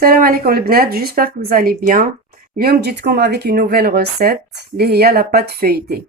Salam alaikum les bnat, j'espère que vous allez bien. اليوم جيتكم avec une nouvelle recette اللي هي la pâte feuilletée.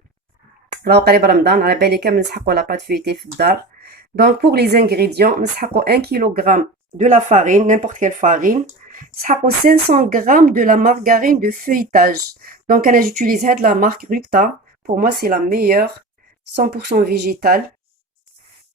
راهو قريب رمضان على بالي كامل نسحقوا la pâte feuilletée في الدار. Donc pour les ingrédients نسحقوا 1 kg de la farine, n'importe quelle farine. نسحقوا 500 g de la margarine de feuilletage. Donc انا j'utilise هاد la marque Rukta. Pour moi c'est la meilleure, 100% végétale.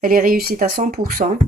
Elle est réussie à 100%.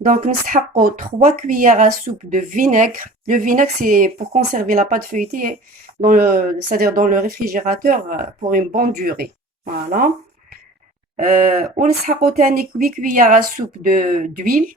Donc, nous avons 3 cuillères à soupe de vinaigre. Le vinaigre, c'est pour conserver la pâte feuilletée c'est-à-dire dans le réfrigérateur pour une bonne durée. Voilà. Nous avons 8 cuillères à soupe d'huile,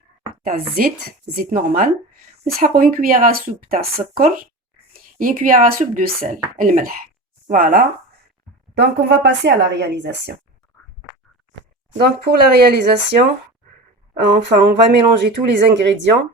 zit normal. Nous avons une cuillère à soupe de sucre et une cuillère à soupe de sel, le melh. Voilà. Donc, on va passer à la réalisation. Donc, pour la réalisation, enfin, on va mélanger tous les ingrédients.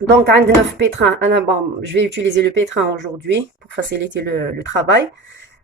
Donc, عندنا في pétrin, je vais utiliser le pétrin aujourd'hui pour faciliter le travail.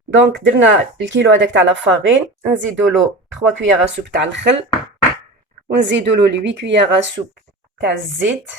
Donc, درنا الكيلو هذاك تاع la farine, نزيدوا له 3 cuillères à soupe تاع الخل, ونزيدوا له 8 cuillères à soupe تاع الزيت,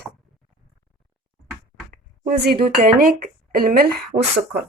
ونزيدوا تانيك الملح والسكر.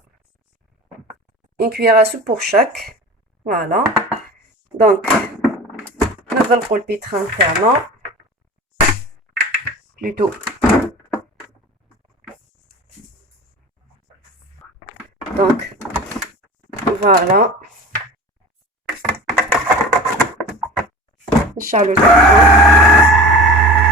Une cuillère à soupe pour chaque. Voilà. Donc, نغلقوا البيتران تاعنا. Plutôt. Donc, voilà. Charles.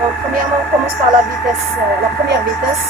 Donc, premièrement, on commence par la vitesse, la première vitesse.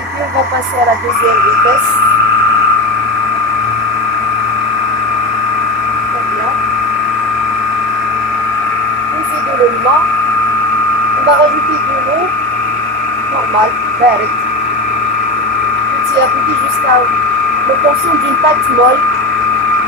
Et puis, on va passer à la deuxième vitesse. Très bien. نزيدوا له الماء. On va rajouter de l'eau normale, verte. Petit à petit jusqu'à l'obtention d'une pâte molle,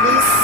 lisse.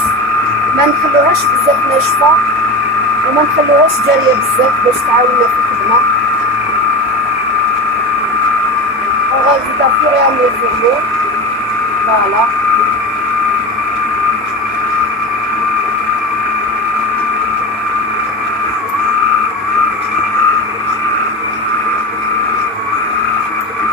ما نخلوهاش بزاف ناشفة وما نخلوهاش جارية بزاف باش تعاوننا في الخدمة. On rajoute à fur et à mesure l'eau. Voilà.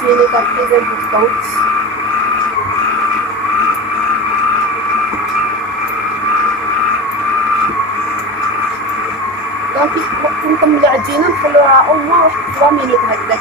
C'est une étape très importante. Donc, وقت نكمل العجينة نخلوها au moins واحد 3 minutes هكذاك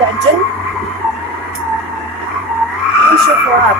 تعجن ونشوفوها.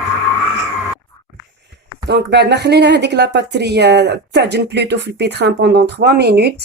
Donc بعد ما خلينا هذيك لاباتري تعجن بلوتو في البيتران pendant 3 minutes.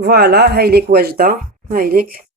Voilà, هاي ليك واجدة. هاي ليك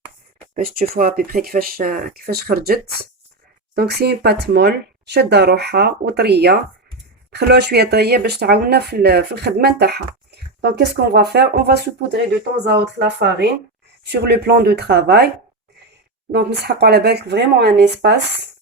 باش تشوفوها بيبري كيفاش خرجت. دونك سي اون بات مول شاده روحها وطريه، نخلوها شويه طريه باش تعاوننا في الخدمه نتاعها. دونك qu'est-ce qu'on va faire? On va saupoudrer de temps à autre la farine sur le plan de travail. Donc نسحقوا على بالك vraiment un espace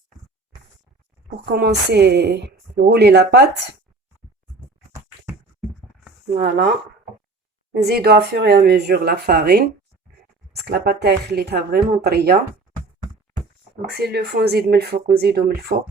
pour commencer à rouler la pâte. Voilà. نزيدوا à fur et à mesure la farine parce que la pâte تاعي خليتها vraiment طريه. Donc c'est le fond نزيد من الفوق نزيدو من الفوق.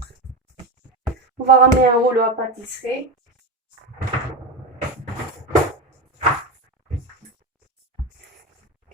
On va ramener un rouleau à pâtisserie.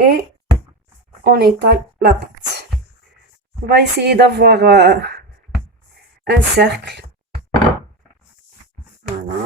Et on étale la pâte. On va essayer d'avoir un cercle. Voilà.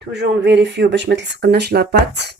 Toujours on vérifie باش ما تلصقناش la pâte.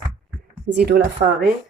نزيدو la farine.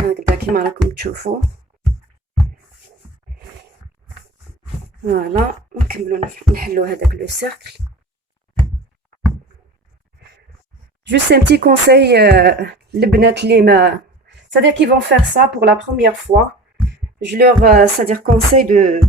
هكذا كيما راكم تشوفوا. فوالا نكملو نحلو هذاك لو سيركل. Juste un petit conseil البنات اللي ما c'est-à-dire qu'ils vont faire ça pour la première fois. Je leur c'est-à-dire conseille de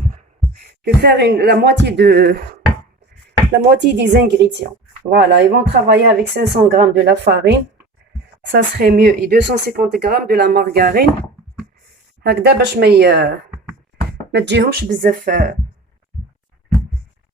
faire la moitié des ingrédients. Voilà, ils vont travailler avec 500 g de la farine. Ça serait mieux. Et 250 g de la margarine. هكذا باش ما تجيهمش بزاف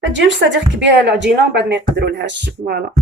ما تجيهمش صديق كبيره العجينه وبعد ما يقدروا لهاش. فوالا.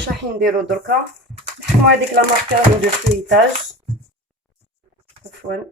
واش راح نديرو دركا نحكمو هذيك لا ماركارين دو فويتاج عفوا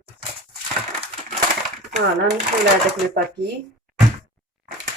فوالا نحيو لها هذاك لو بابي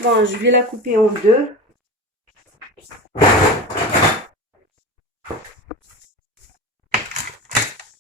بون جو في لا كوبي اون دو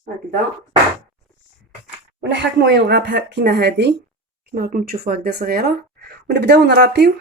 هكذا ونحكمو ينغاب كيما هادي كيما راكم تشوفوا هكذا صغيره ونبداو نرابيو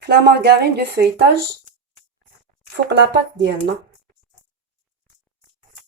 في لا مارغارين دو فويتاج فوق لاباط ديالنا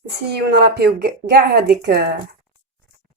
نسيو نرابيو كاع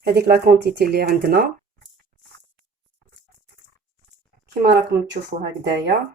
هذيك لا كونتيتي اللي عندنا كيما راكم تشوفوا هكذايا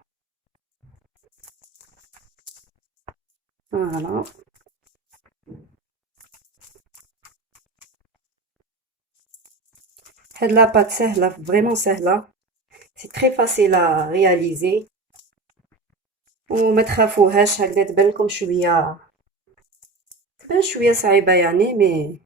فوالا هاد لاباط سهله فريمون سهله سي تري فاسيل ا رياليزي وما تخافوهاش هكذا تبان لكم شويه صعيبه يعني مي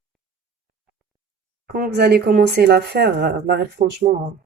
quand vous allez commencer la faire là franchement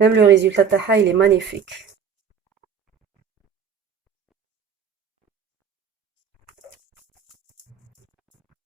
même le résultat تاعها il est magnifique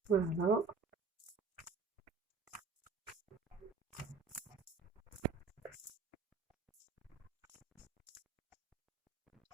voilà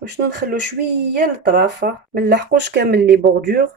وشنو نخلو شويه للطرافه ما نلحقوش كامل لي بوردور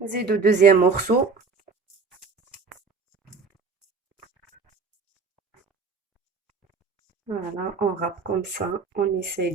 نزيدو دوزيام مورسو voilà on râpe comme ça on essaie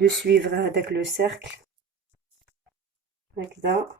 de suivre هذاك le cercle هكذا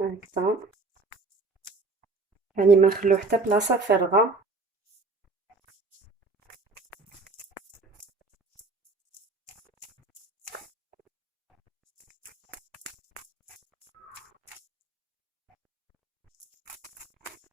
هكذا يعني ما نخلو حتى بلاصه فارغه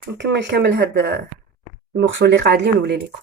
نكمل كامل هاد المورسو اللي قاعد لي نولي لكم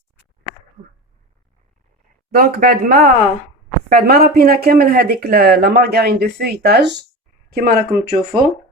دونك بعد ما رابينا كامل هذيك لا مارغارين دو فويتاج كيما راكم تشوفوا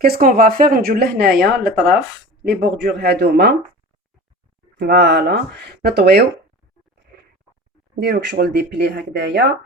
كيسكون فا فير نجو لهنايا للطراف لي بوردور هادوما فوالا نطويو نديرو شغل دي بلي هكذايا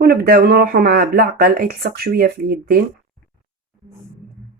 ونبداو نروحو مع بالعقل اي تلصق شويه في اليدين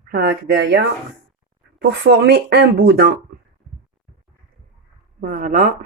هكذايا pour former un boudin voilà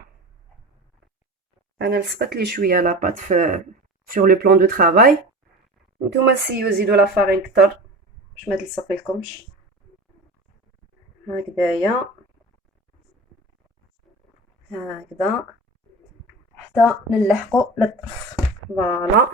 انا لصقت لي شويه لاباط sur le plan de travail نتوما سيو زيدو لا فارين كتر باش ما تلصق لكمش هكذايا هكذا حتى نلحقو للطرف فوالا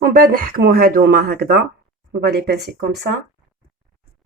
ومن بعد نحكمو هادوما هكذا on va les pincer comme ça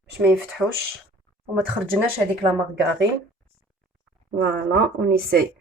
باش ما ينفتحوش وما تخرجناش هذيك لا مارغارين فوالا on essaie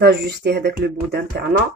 d'ajuster هذاك لو بودان تاعنا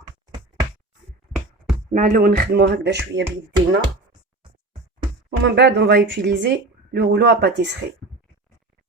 مع الاول نخدمو هكذا شويه بيدينا ومن بعد on va utiliser le rouleau à pâtisserie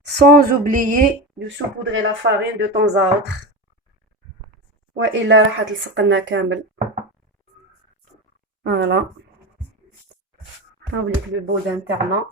sans oublier de saupoudrer la farine de temps à autre والا راح تلصق لنا كامل فوالا هاوليك لو بودان تاعنا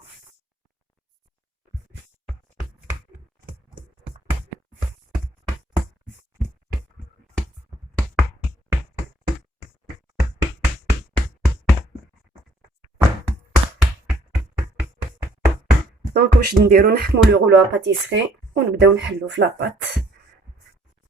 دونك واش نديرو نحكمو لو غولو باتيسري ونبداو نحلو في لاباط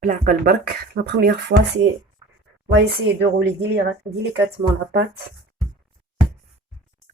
بالعقل برك لا بروميير فوا سي va essayer de rouler délicatement la pâte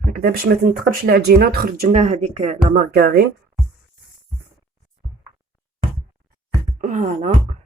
هكذا باش ما تنتقبش العجينه وتخرج لنا هذيك لا مارغارين فوالا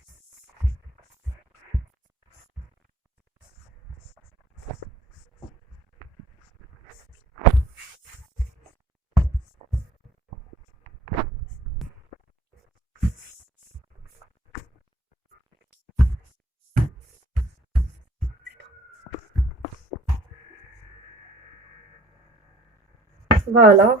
فوالا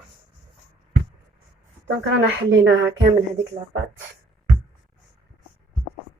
دونك رانا حليناها كامل هذيك لاباط.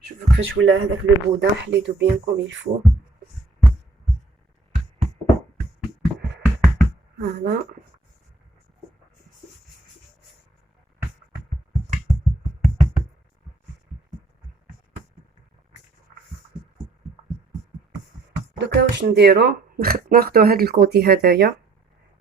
شوفوا كيفاش ولا هذاك لو بودان، حليته بيان كوم يلفو. فوالا دوكا واش نديرو، ناخدو هاد الكوتي هدايا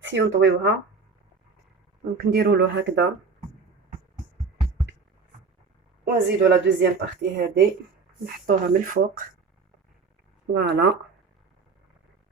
سي نطويوها، دونك نديرو له هكذا ونزيدو لا دوزيام بارتي هادي نحطوها من الفوق. فوالا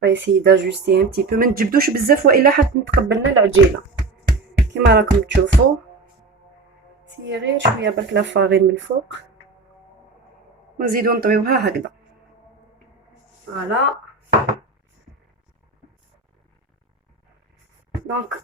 غيسيي داجوستي ان بتي بو، ما نجبدوش بزاف والا حتنتقبلنا العجينه كيما راكم تشوفوا. سي غير شويه برك لا فارين من الفوق ونزيدو نطويوها هكذا. فوالا دونك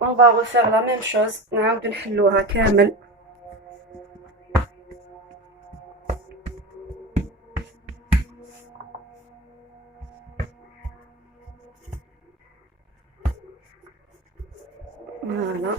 on va refaire la même chose، نعاودو نحلوها كامل. فوالا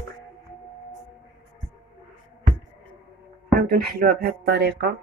نعاودو نحلوها بهاد الطريقه.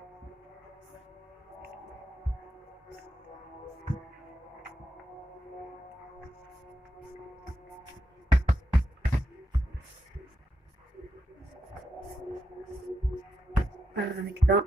هكذا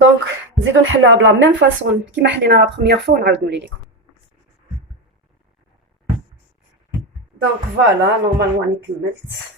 دونك نزيدو نحلوها بلا ميم فاصون كيما حلينا لا بروميير فوا ونعاود نولي لكم. دونك فوالا نورمالمون راني كملت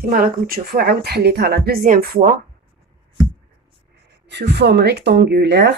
كيما راكم تشوفوا. عاود حليتها لا دوزيام فوا sous forme rectangulaire.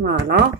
Voilà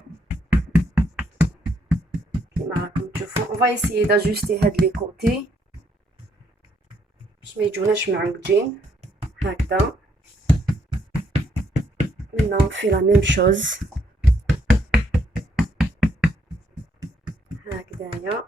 كيما راكم تشوفوا. on va essayer d'ajuster هاد لي كوتي باش ما يجوناش معوجين هكذا. maintenant on fait la même chose هكذايا.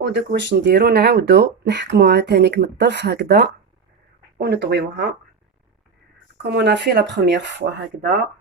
ودوك واش نديرو، نعاودو نحكموها تانيك من الطرف هكذا ونطويوها comme on a fait la première fois هكذا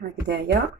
هكذايا.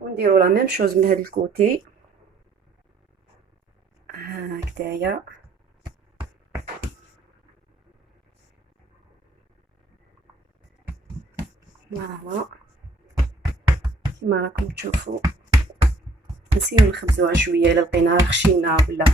ونديرو لا ميم شوز من هاد الكوتي هكذايا. فوالا كيما راكم تشوفوا. نسيو نخبزوها شويه الا لقيناها خشينه ولا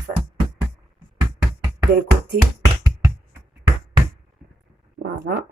دان كوتي. فوالا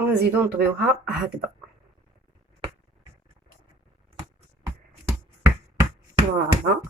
ونزيدو نطويوها هكذا. فوالا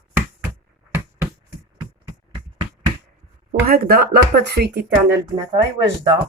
وهكذا لاباط فيتي تاعنا البنات راهي واجده.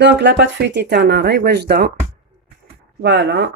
دونك لاباط فيتي تاعنا راهي واجده. فوالا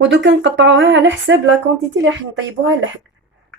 ودوكا نقطعوها على حساب لا كونتيتي اللي راح نطيبوها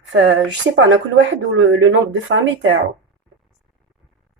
ف جو سي با انا كل واحد لو نومبر دو فامي تاعو.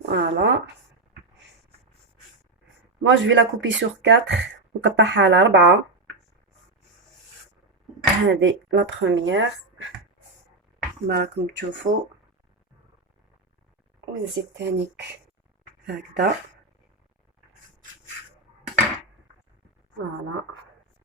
فوالا moi je vais la couper sur 4 نقطعها على 4. هذه لا بروميير كما راكم تشوفوا. ونزيد تانيك هكذا. فوالا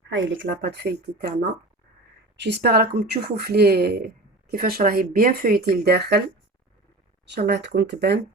هاي ليك لاباط فيتي تاعنا. جيسبر راكم تشوفوا في كيفاش راهي بيان فيتي لداخل، ان شاء الله تكون تبان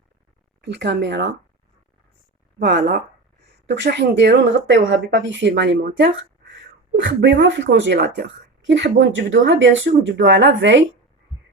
في الكاميرا. فوالا دوك راح نديرو نغطيوها بالبابي فيلم اليمونتير ونخبيوها في الكونجيلاتور. كي نحبوا نجبدوها بيان سور نجبدوها لا في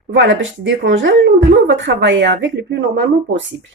فوالا باش تديكونجيل. لوندومان on va travailler avec le plus normalement possible.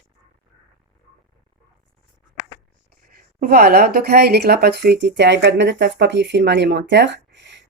فوالا دوك هاي ليك لاباط فيتي تاعي بعد ما درتها في بابي فيلم اليمونتير.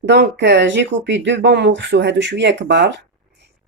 دونك جي كوبي دو بون مورسو هادو شويه كبار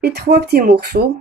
et 3 petits morceaux.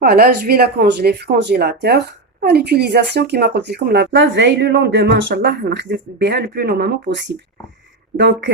Voilà, je vais la congeler في الكونجيلاتور à l'utilisation كما قلت لكم لا veille le lendemain ان شاء الله نخدم بها le plus normalement possible. دونك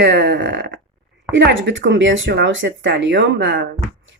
الى عجبتكم بيان سور لا روسيت تاع اليوم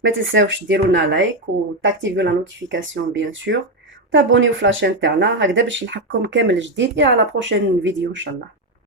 ما تنساوش ديروا لنا لايك وتاكتيفيو لا نوتيفيكاسيون بيان سور، تابونيو في لاشين تاعنا هكذا باش يلحقكم كامل جديد. الى لا بروشين فيديو ان شاء الله.